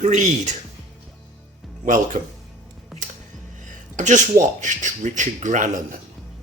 Greed. Welcome. I've just watched Richard Grannon,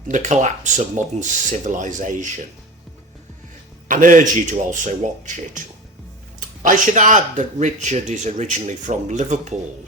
The Collapse of Modern Civilisation, and urge you to also watch it. I should add that Richard is originally from Liverpool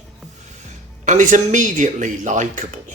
and is immediately likeable.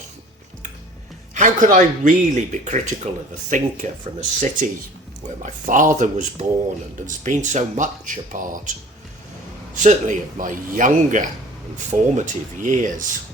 How could I really be critical of a thinker from a city where my father was born and has been so much a part, certainly of my younger and formative years?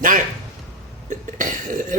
Now,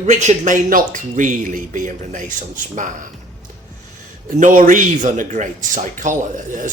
Richard may not really be a Renaissance man, nor even a great psychologist.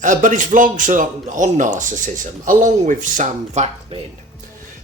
But his vlogs on narcissism, along with Sam Vaknin,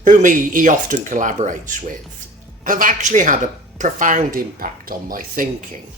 whom he often collaborates with, have actually had a profound impact on my thinking.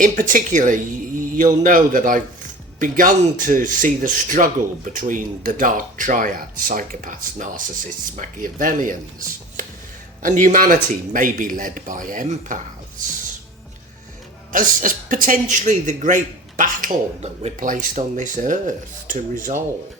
In particular, you'll know that I've begun to see the struggle between the dark triad, psychopaths, narcissists, Machiavellians, and humanity may be led by empaths, as potentially the great battle that we're placed on this earth to resolve.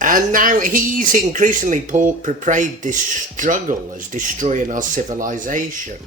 And now he's increasingly portrayed this struggle as destroying our civilization.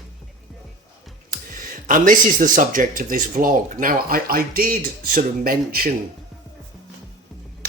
And this is the subject of this vlog. Now, I did sort of mention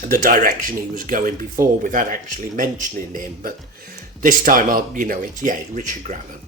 the direction he was going before without actually mentioning him, but this time it's Richard Grannon.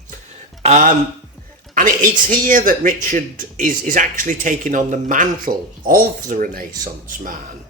And it's here that Richard is actually taking on the mantle of the Renaissance man.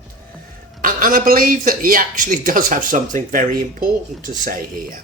And I believe that he actually does have something very important to say here.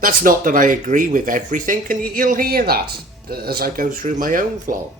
That's not that I agree with everything, and you'll hear that as I go through my own vlog.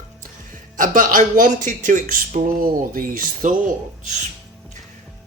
But I wanted to explore these thoughts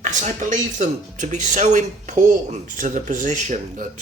as I believe them to be so important to the position that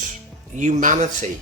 humanity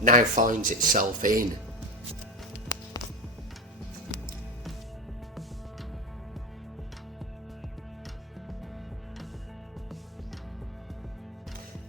now finds itself in.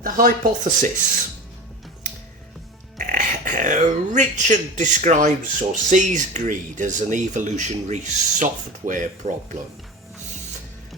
The hypothesis. Richard describes or sees greed as an evolutionary software problem.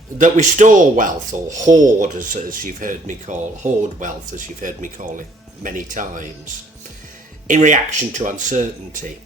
That we store wealth, or hoard, as you've heard me call, hoard wealth, as you've heard me call it many times, in reaction to uncertainty.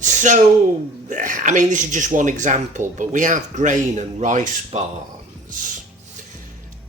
So, this is just one example, but we have grain and rice barns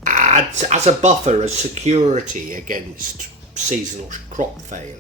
as a buffer, as security against seasonal crop failure.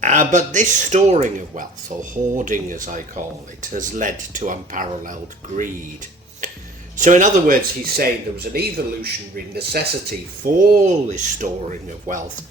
But this storing of wealth, or hoarding as I call it, has led to unparalleled greed. So in other words, he's saying there was an evolutionary necessity for this storing of wealth,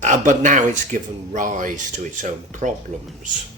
but now it's given rise to its own problems.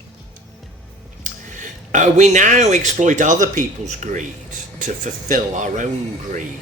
We now exploit other people's greed to fulfill our own greed.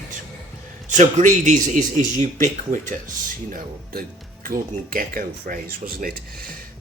So greed is ubiquitous, the Gordon Gekko phrase, wasn't it?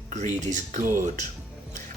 Greed is good.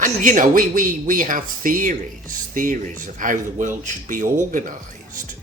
And we have theories of how the world should be organised,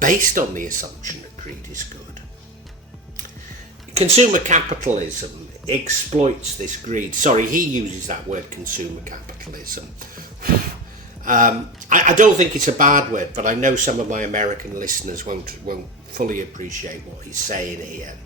based on the assumption that greed is good. Consumer capitalism exploits this greed. Sorry, he uses that word, consumer capitalism. I don't think it's a bad word, but I know some of my American listeners won't fully appreciate what he's saying here.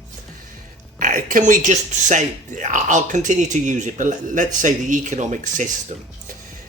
Can we just say, I'll continue to use it, but let's say the economic system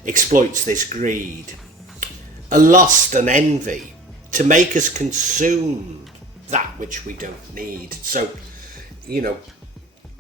exploits this greed, a lust and envy, to make us consume that which we don't need. So,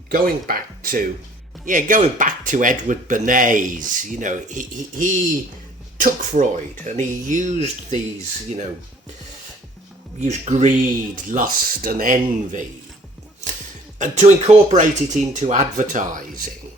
going back to Edward Bernays, he took Freud and he used these, used greed, lust and envy, and to incorporate it into advertising.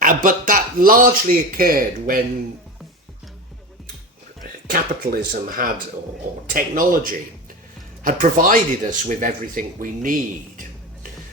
But that largely occurred when capitalism or technology had provided us with everything we need.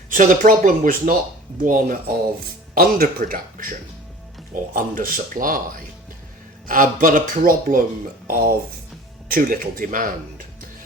So the problem was not one of underproduction or undersupply, but a problem of too little demand.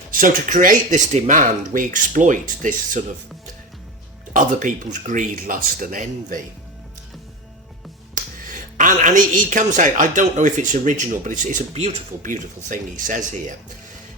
So to create this demand, we exploit this sort of other people's greed, lust and envy. And he comes out, I don't know if it's original, but it's a beautiful, beautiful thing he says here.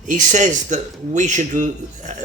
He says that we should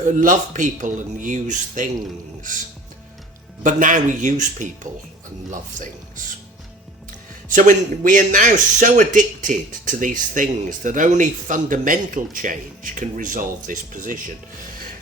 love people and use things, but now we use people and love things. So when we are now so addicted to these things that only fundamental change can resolve this position.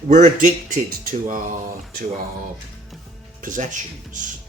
We're addicted to our possessions.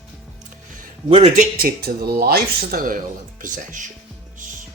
We're addicted to the lifestyle of possessions.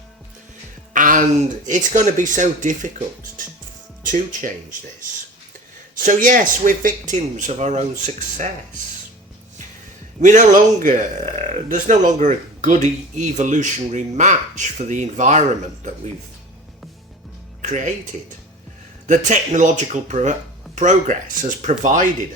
And it's going to be so difficult to change this. So yes, we're victims of our own success. There's no longer a good evolutionary match for the environment that we've created. The technological progress has provided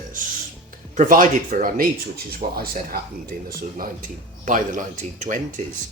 for our needs, which is what I said happened in the sort of by the 1920s,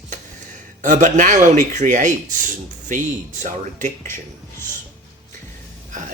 but now only creates and feeds our addictions.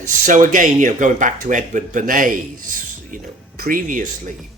So again, going back to Edward Bernays, previously,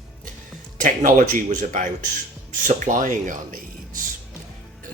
technology was about supplying our needs.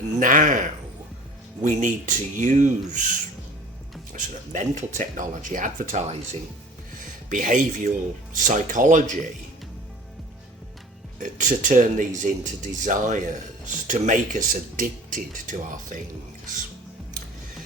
Now we need to use sort of mental technology, advertising, behavioural psychology to turn these into desires, to make us addicted to our things.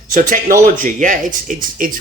So technology, it's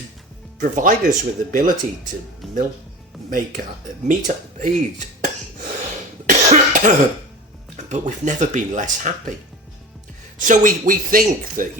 provided us with the ability to meet our needs. But we've never been less happy. So we think that,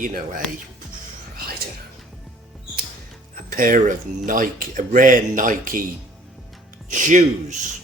a pair of rare Nike shoes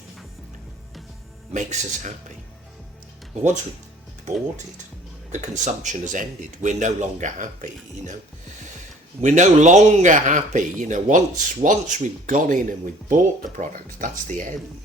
makes us happy. But once we've bought it, the consumption has ended. We're no longer happy, We're no longer happy, once we've gone in and we've bought the product, that's the end.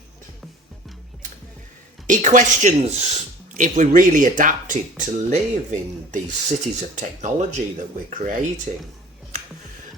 He questions if we're really adapted to live in these cities of technology that we're creating.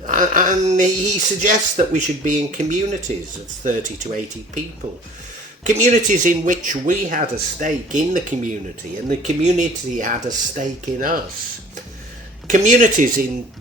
And he suggests that we should be in communities of 30 to 80 people. Communities in which we had a stake in the community and the community had a stake in us. Communities in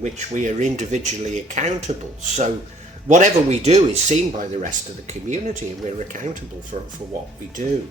which we are individually accountable. So whatever we do is seen by the rest of the community and we're accountable for what we do.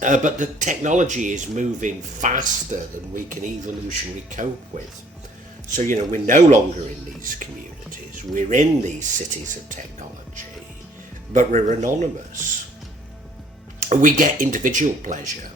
But the technology is moving faster than we can evolutionarily cope with. So, we're no longer in these communities. We're in these cities of technology, but we're anonymous. We get individual pleasure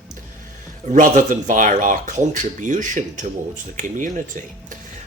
rather than via our contribution towards the community.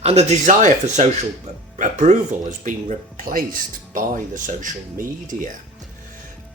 And the desire for social approval has been replaced by the social media.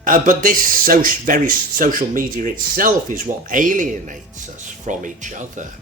But this very social media itself is what alienates us from each other.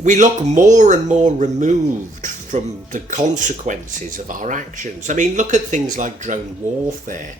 We look more and more removed from the consequences of our actions. I mean, look at things like drone warfare.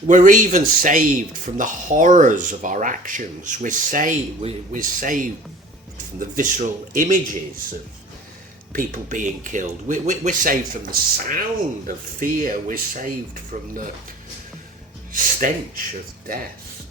We're even saved from the horrors of our actions. We're saved from the visceral images of people being killed. We're saved from the sound of fear. We're saved from the stench of death.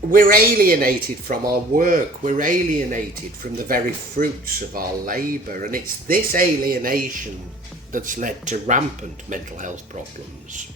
We're alienated from our work. We're alienated from the very fruits of our labour. And it's this alienation that's led to rampant mental health problems.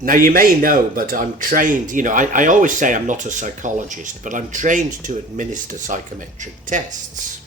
Now, you may know, but I'm trained, I always say I'm not a psychologist, but I'm trained to administer psychometric tests.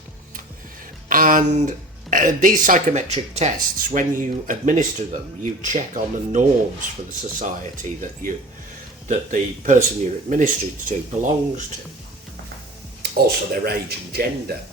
And these psychometric tests, when you administer them, you check on the norms for the society that the person you're administering to belongs to. Also their age and gender.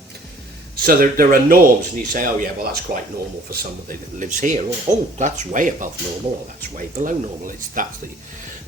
So there are norms, and you say, oh yeah, well that's quite normal for somebody that lives here, or oh, that's way above normal, or that's way below normal.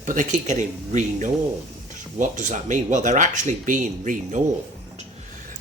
But they keep getting renormed. What does that mean? Well, they're actually being renormed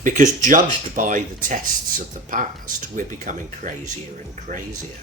because, judged by the tests of the past, we're becoming crazier and crazier.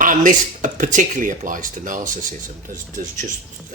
And this particularly applies to narcissism. There's just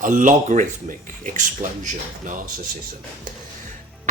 a logarithmic explosion of narcissism.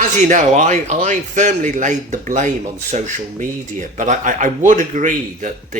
As you know, I firmly laid the blame on social media, but I would agree that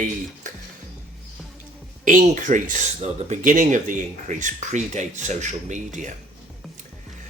increase, or the beginning of the increase, predates social media.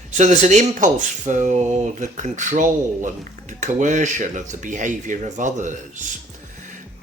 So there's an impulse for the control and the coercion of the behaviour of others,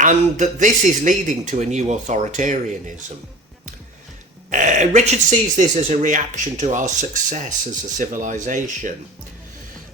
and that this is leading to a new authoritarianism. Richard sees this as a reaction to our success as a civilization.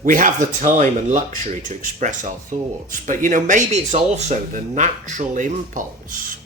We have the time and luxury to express our thoughts, but maybe it's also the natural impulse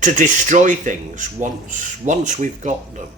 to destroy things once we've got them.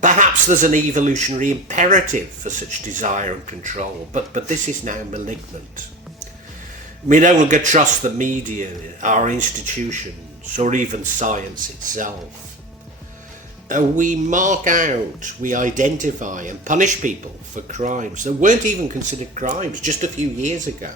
Perhaps there's an evolutionary imperative for such desire and control, but this is now malignant. We no longer trust the media, our institutions, or even science itself. We mark out, we identify and punish people for crimes that weren't even considered crimes just a few years ago.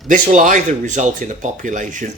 This will either result in a population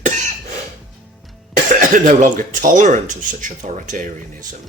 no longer tolerant of such authoritarianism,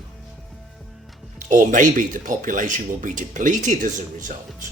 or maybe the population will be depleted as a result,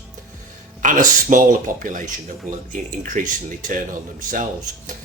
and a smaller population that will increasingly turn on themselves.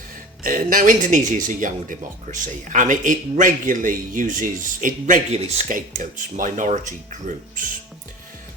Now, Indonesia is a young democracy, and it regularly scapegoats minority groups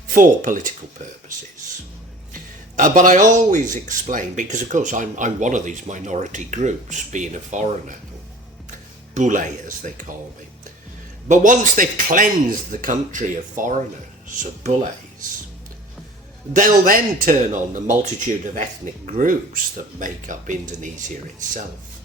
for political purposes. But I always explain, because of course I'm one of these minority groups, being a foreigner, bule as they call me. But once they've cleansed the country of foreigners, of bules, they'll then turn on the multitude of ethnic groups that make up Indonesia itself.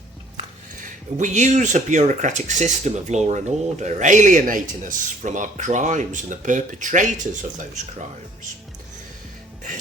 We use a bureaucratic system of law and order, alienating us from our crimes and the perpetrators of those crimes.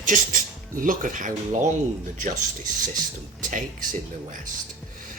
Just look at how long the justice system takes in the West.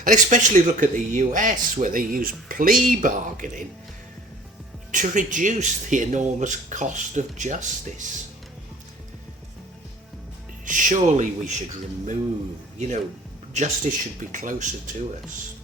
And especially look at the US, where they use plea bargaining to reduce the enormous cost of justice. Surely we should remove, justice should be closer to us.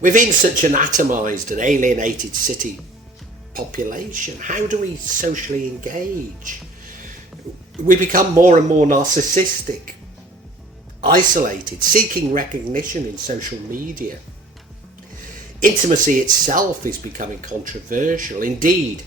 Within such an atomised and alienated city population, how do we socially engage? We become more and more narcissistic, isolated, seeking recognition in social media. Intimacy itself is becoming controversial. Indeed,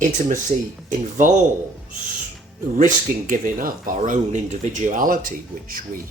intimacy involves risking giving up our own individuality, which we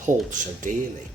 hold so dearly.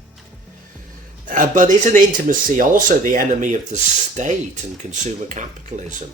But isn't intimacy also the enemy of the state and consumer capitalism?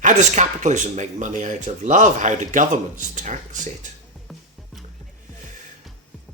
How does capitalism make money out of love? How do governments tax it?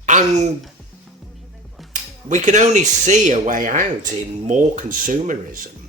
And we can only see a way out in more consumerism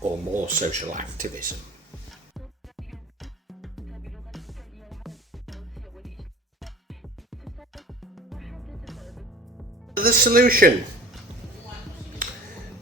or more social activism. The solution.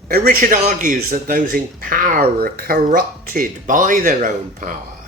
Richard argues that those in power are corrupted by their own power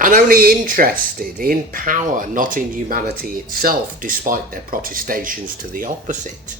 and only interested in power, not in humanity itself, despite their protestations to the opposite.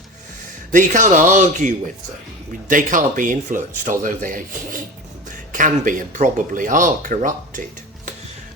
That you can't argue with them. They can't be influenced, although they can be and probably are corrupted,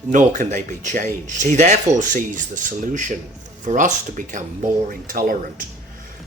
nor can they be changed. He therefore sees the solution for us to become more intolerant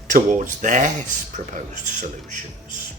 towards their proposed solutions.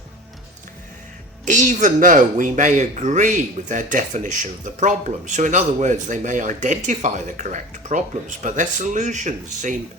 Even though we may agree with their definition of the problem. So in other words, they may identify the correct problems, but their solutions seem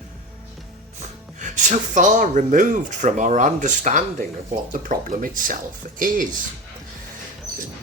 so far removed from our understanding of what the problem itself is.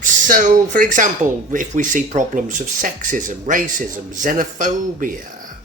So, for example, if we see problems of sexism, racism, xenophobia,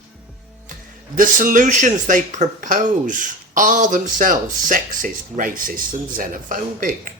the solutions they propose are themselves sexist, racist and xenophobic.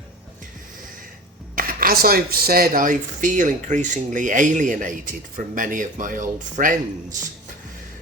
As I've said, I feel increasingly alienated from many of my old friends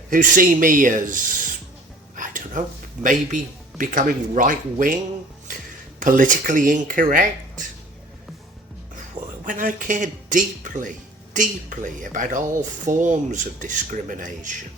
who see me as, maybe becoming right-wing, politically incorrect, when I care deeply, deeply about all forms of discrimination.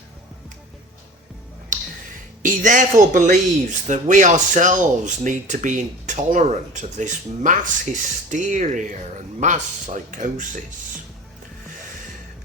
He therefore believes that we ourselves need to be intolerant of this mass hysteria and mass psychosis.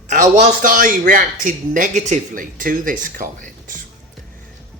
Whilst I reacted negatively to this comment,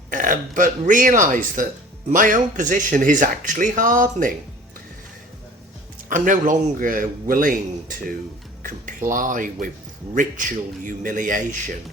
but realise that my own position is actually hardening. I'm no longer willing to comply with ritual humiliation,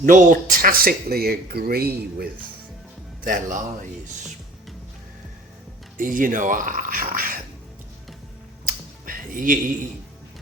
nor tacitly agree with their lies. You know,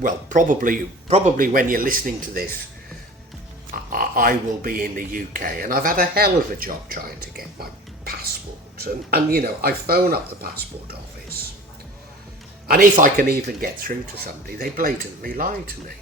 well, probably when you're listening to this, I will be in the UK, and I've had a hell of a job trying to get my passport. And you know, I phone up the passport office, and if I can even get through to somebody, they blatantly lie to me.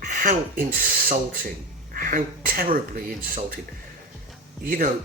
How insulting, how terribly insulting. You know,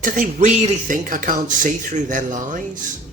do they really think I can't see through their lies?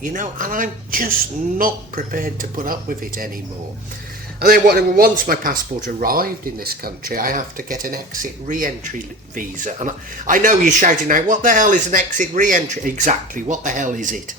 You know, and I'm just not prepared to put up with it anymore. And then once my passport arrived in this country, I have to get an exit re-entry visa. And I know you're shouting out, what the hell is an exit re-entry? Exactly, what the hell is it?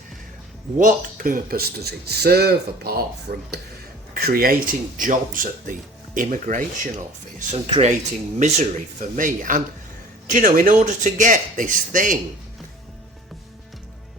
What purpose does it serve apart from creating jobs at the immigration office and creating misery for me? And, do you know, in order to get this thing,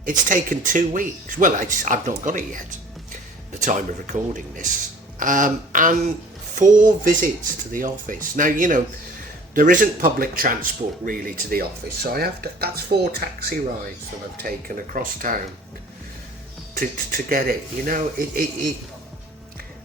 it's taken 2 weeks. Well, I've not got it yet, at the time of recording this. And 4 visits to the office. Now, you know, there isn't public transport really to the office, so that's 4 taxi rides that I've taken across town to get it. You know,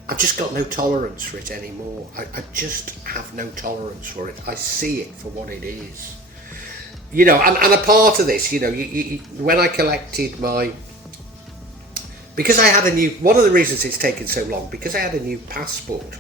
I've just got no tolerance for it anymore. I just have no tolerance for it. I see it for what it is. You know, and a part of this, you know, when I collected because I had one of the reasons it's taken so long, because I had a new passport,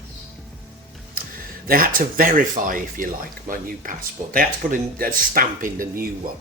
they had to verify, if you like, my new passport. They had to put a stamp in the new one.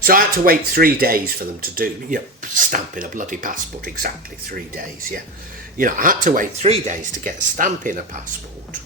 So I had to wait 3 days for them to do, you know, stamp in a bloody passport, exactly 3 days, yeah. You know, I had to wait 3 days to get a stamp in a passport.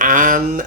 And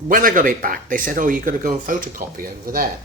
when I got it back, they said, oh, you've got to go and photocopy over there.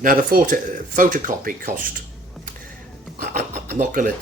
Now, the photocopy cost, I'm not going to,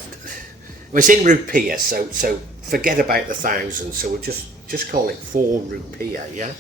well, it's in rupiah, so forget about the thousands, so we'll just call it 4 rupiah, yeah?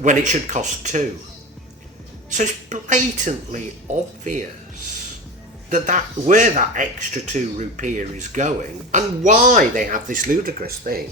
When it should cost 2. So it's blatantly obvious that where that extra 2 rupiah is going, and why they have this ludicrous thing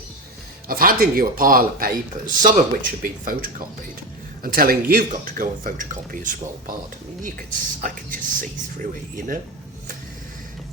of handing you a pile of papers, some of which have been photocopied, and telling you've got to go and photocopy a small part. I mean, I can just see through it, you know.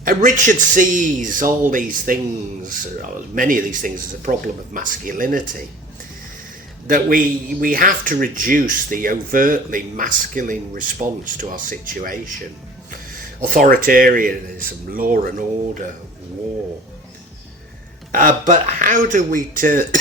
And Richard sees all these things, many of these things, as a problem of masculinity. That we have to reduce the overtly masculine response to our situation. Authoritarianism, law and order, war. But how do we turn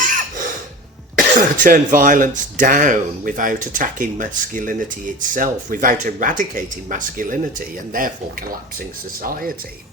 violence down without attacking masculinity itself, without eradicating masculinity and therefore collapsing society?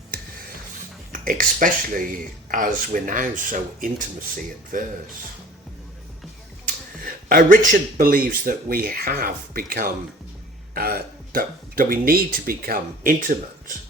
Especially as we're now so intimacy adverse. Richard believes that we have become, that we need to become intimate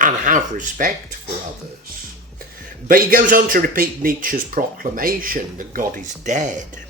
and have respect for others. But he goes on to repeat Nietzsche's proclamation that God is dead,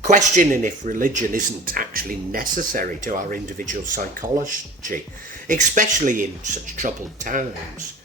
questioning if religion isn't actually necessary to our individual psychology, especially in such troubled times,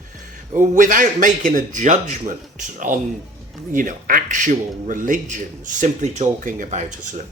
without making a judgment on, you know, actual religion, simply talking about a sort of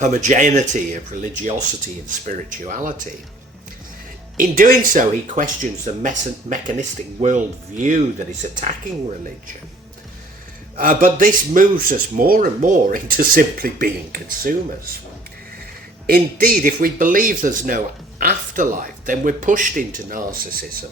homogeneity of religiosity and spirituality. In doing so, he questions the mechanistic worldview that is attacking religion. But this moves us more and more into simply being consumers. Indeed, if we believe there's no afterlife, then we're pushed into narcissism,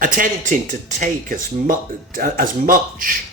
attempting to take as much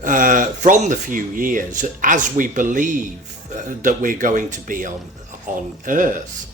from the few years as we believe that we're going to be on Earth.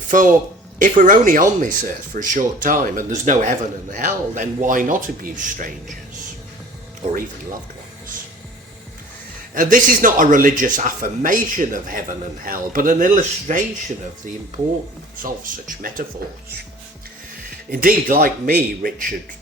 For if we're only on this earth for a short time and there's no heaven and hell, then why not abuse strangers or even loved ones? This is not a religious affirmation of heaven and hell, but an illustration of the importance of such metaphors. Indeed, like me, Richard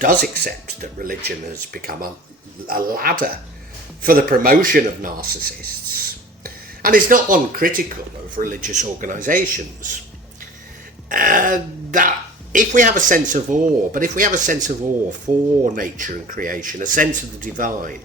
does accept that religion has become a ladder for the promotion of narcissists, and is not uncritical of religious organisations, that if we have a sense of awe, but if we have a sense of awe for nature and creation, a sense of the divine,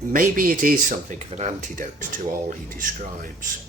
maybe it is something of an antidote to all he describes.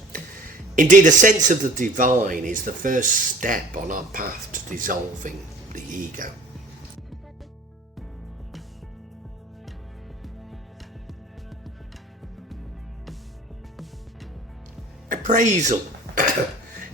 Indeed, a sense of the divine is the first step on our path to dissolving the ego. Appraisal.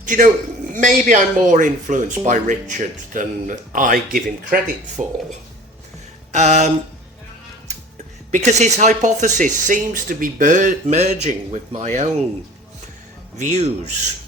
Do you know, maybe I'm more influenced by Richard than I give him credit for. Because his hypothesis seems to be merging with my own views.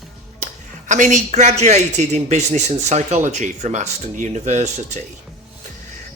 I mean, he graduated in business and psychology from Aston University,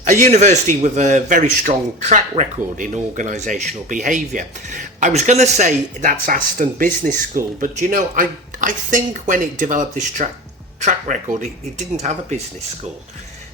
a university with a very strong track record in organisational behaviour. I was going to say that's Aston Business School, but you know, I think when it developed this track record, it didn't have a business school.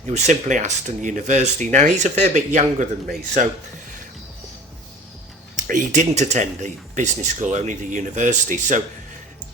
It was simply Aston University. Now, he's a fair bit younger than me, so he didn't attend the business school, only the university. So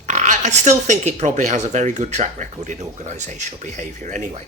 I still think it probably has a very good track record in organisational behaviour anyway.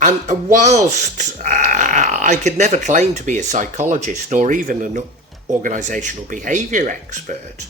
And whilst I could never claim to be a psychologist nor even an organisational behaviour expert,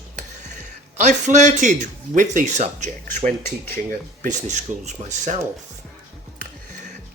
I flirted with these subjects when teaching at business schools myself.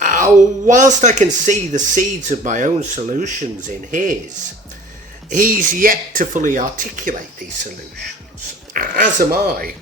Whilst I can see the seeds of my own solutions in his, he's yet to fully articulate these solutions, as am I.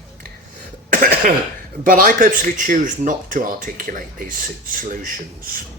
But I purposely choose not to articulate these solutions,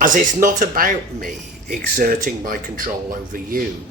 as it's not about me exerting my control over you.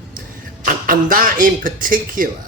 And that in particular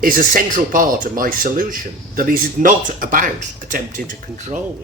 is a central part of my solution, that is not about attempting to control.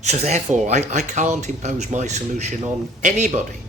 So therefore I can't impose my solution on anybody,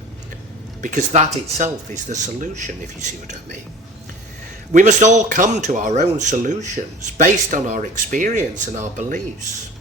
because that itself is the solution, if you see what I mean. We must all come to our own solutions based on our experience and our beliefs,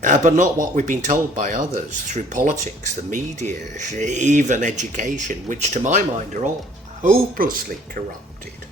but not what we've been told by others through politics, the media, even education, which to my mind are all hopelessly corrupted,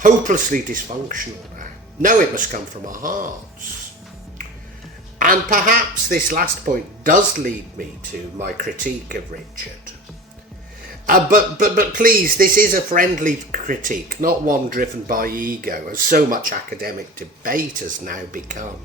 hopelessly dysfunctional now. No, it must come from our hearts. And perhaps this last point does lead me to my critique of Richard. But please, this is a friendly critique, not one driven by ego, as so much academic debate has now become.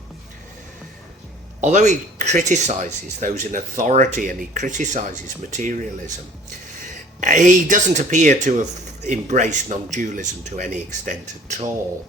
Although he criticises those in authority and he criticises materialism, he doesn't appear to have embraced non-dualism to any extent at all.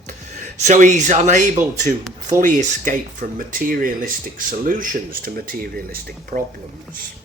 So he's unable to fully escape from materialistic solutions to materialistic problems.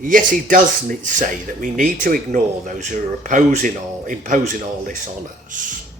Yes, he does say that we need to ignore those who are imposing all this on us.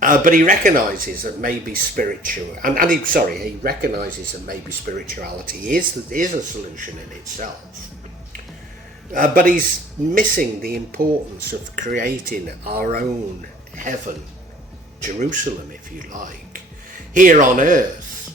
But he recognises that maybe he recognises that maybe spirituality is a solution in itself. But he's missing the importance of creating our own heaven, Jerusalem, if you like, here on earth,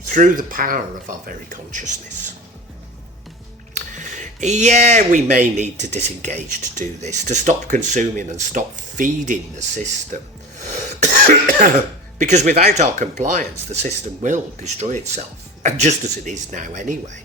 through the power of our very consciousness. Yeah, we may need to disengage to do this, to stop consuming and stop feeding the system. Because without our compliance, the system will destroy itself, and just as it is now anyway.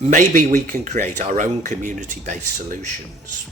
Maybe we can create our own community-based solutions.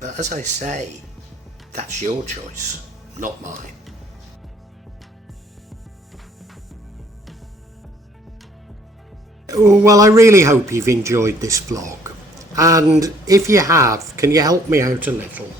But as I say, that's your choice, not mine. Well, I really hope you've enjoyed this vlog. And if you have, can you help me out a little?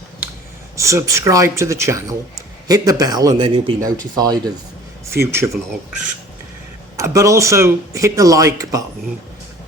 Subscribe to the channel, hit the bell, and then you'll be notified of future vlogs. But also hit the like button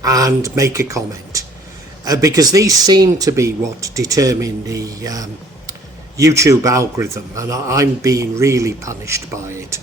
and make a comment, because these seem to be what determine the YouTube algorithm, and I'm being really punished by it.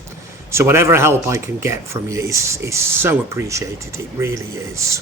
So whatever help I can get from you is so appreciated. It really is.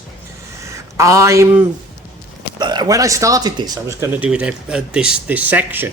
When I started this, I was going to do it this section,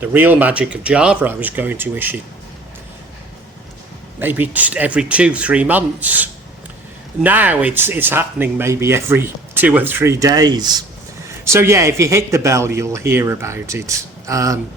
the real magic of Java. I was going to issue maybe every 2-3 months. Now it's happening maybe every 2 or 3 days. So yeah, if you hit the bell, you'll hear about it. And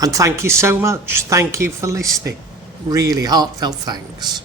thank you so much. Thank you for listening. Really heartfelt thanks.